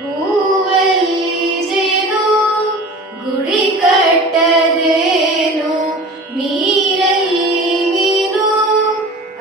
ಹೂವಲ್ಲಿ ಜೇನು ಗುಡಿ ಕಟ್ಟದೇನು, ನೀರಲ್ಲಿ ಮೀನು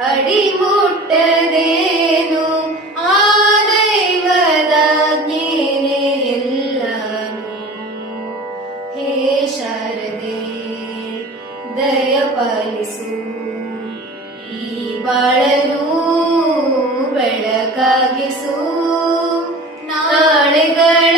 ಅಡಿ ಮುಟ್ಟದೇನು, ಆ ದೈವದಾಜ್ಞೆನೇ ಎಲ್ಲಾನು. ಹೇ ಶಾರದೆ ದಯ ಪಾಲಿಸು, ಈ ಬಾಳನು ಬೆಳಕಾಗಿಸು. ನಾಳೆಗಳ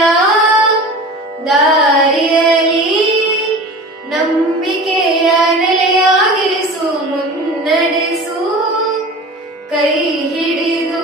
ದಾರಿಯಲ್ಲಿ ನಂಬಿಕೆಯ ನೆಲೆಯಾಗಿರಿಸು, ಮುನ್ನಡೆಸು. ಕೈ ಹಿಡಿದು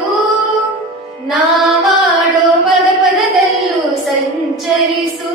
ನಾವಾಡೋ ಪದ ಪದದಲ್ಲೂ ಸಂಚರಿಸು.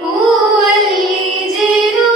ಹೂವಲ್ಲಿ ಜೇನು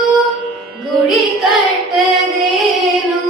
ಗುಡಿ ಕಟ್ಟದೇನು,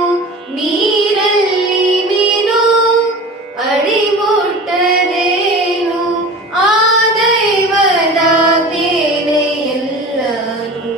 ನೀರಲ್ಲಿ ಮೀನು ಅಡಿ ಮುಟ್ಟದೇನು, ಆ ದೈವದಾಜ್ಞೆನೇ ಎಲ್ಲಾನು.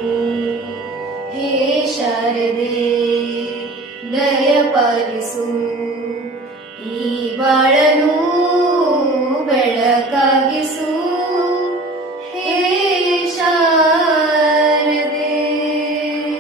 ಹೇ ಶಾರದೆ ದಯ ಪಾಲಿಸು, ಈ ಬಾಳ